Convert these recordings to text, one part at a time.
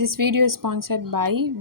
This video sponsored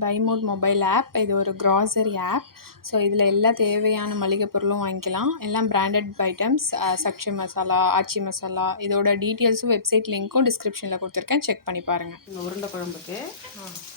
by mod mobile app. இது ஒரு grocery app. So இதில் எல்லா தேவையான மளிகை பொருளும் வாங்கிக்கலாம். எல்லாம் பிராண்டட் ஐட்டம்ஸ். சக்ஷி மசாலா, ஆச்சி மசாலா, இதோட டீட்டெயில்ஸும் வெப்சைட் லிங்க்கும் டிஸ்கிரிப்ஷனில் கொடுத்துருக்கேன். செக் பண்ணி பாருங்கள். இந்த உருண்டை குழம்புக்கு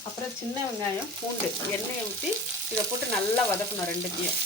அப்புறம் சின்ன வெங்காயம், பூண்டு, எண்ணெயை ஊற்றி இதை போட்டு நல்லா வதக்கணும். ரெண்டுத்தையும்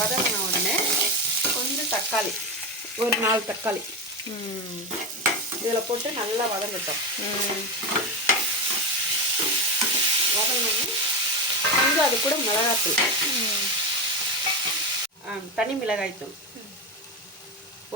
வதக்கின உடனே கொஞ்சம் தக்காளி, ஒரு 4 தக்காளி இதில் போட்டு நல்லா வதங்கட்டும். வதங்கணும். கொஞ்சம் அது கூட மிளகாய்த்தூள், தனி மிளகாய்த்தூள்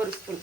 1 ஸ்பூன்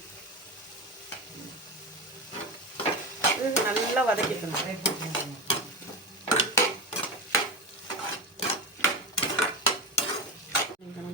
இது நல்லா வதக்கிக்கணும்.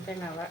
தேங்காவை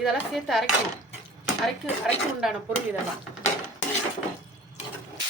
இதெல்லாம் சேர்த்து அரைக்கணும். அரைக்க உண்டான பொருள் இதெல்லாம்.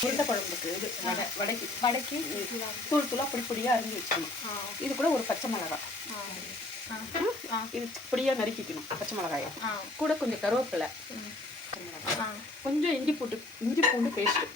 உருண்டை குழம்புக்கு இது வடைக்கு தூள் தூளாக பொடியாக அரிஞ்சு வச்சுக்கணும். இது கூட ஒரு பச்சை மிளகாய், இது பொடியாக நறுக்கிக்கணும். பச்சை மிளகாயை கூட கொஞ்சம் கருவேப்பிலை, கொஞ்சம் இஞ்சி பூண்டு பேஸ்ட்டு,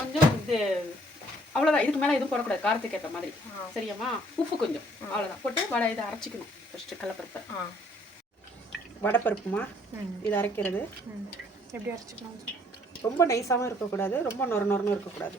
கொஞ்சம் இது, அவ்வளோதான். இதுக்கு மேலே எதுவும் போடக்கூடாது. காரத்துக்கு ஏற்ற மாதிரி. சரியாம்மா? உப்பு கொஞ்சம், அவ்வளோதான். போட்டு வடை இதை அரைச்சிக்கணும். ஃபஸ்ட்டு கடலைப்பருப்பை. வடைப்பருப்புமா இது அரைக்கிறது எப்படி அரைச்சிக்கணும்? ரொம்ப நைஸாகவும் இருக்கக்கூடாது, ரொம்ப நொரன்னு இருக்கக்கூடாது.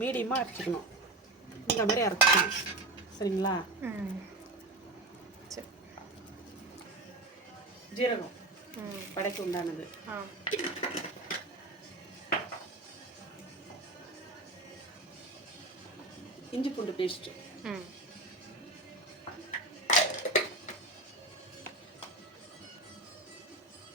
மீடியமாக அரைச்சிக்கணும். இந்த மாதிரி அரைச்சிக்கணும். சரிங்களா? சரி. ஜீரகம் வடைக்கு உண்டானது. இஞ்சி பூண்டு பேஸ்ட்டு,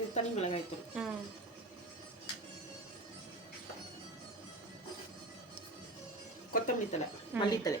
இது தனி மிளகாய்த்தூள், கொத்தமல்லி தழை, மல்லித்தழை,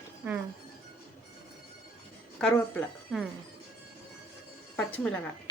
கருவேப்பிலை, பச்சை மிளகாய்,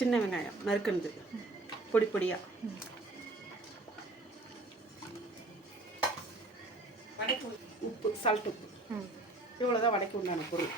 சின்ன வெங்காயம் நறுக்குனது பொடியாக, வடைக்கு உப்பு, சால்ட் உப்பு, இவ்வளோதான் வடைக்கு உண்டான பொருள்.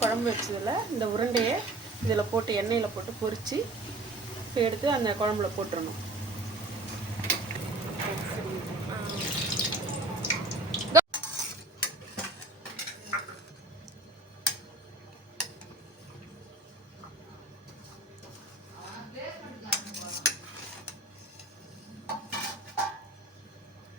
குழம்பு வச்சதில் இந்த உருண்டையை இதில் போட்டு எண்ணெயில் போட்டு பொரித்து எடுத்து அந்த குழம்புல போட்டுடணும்.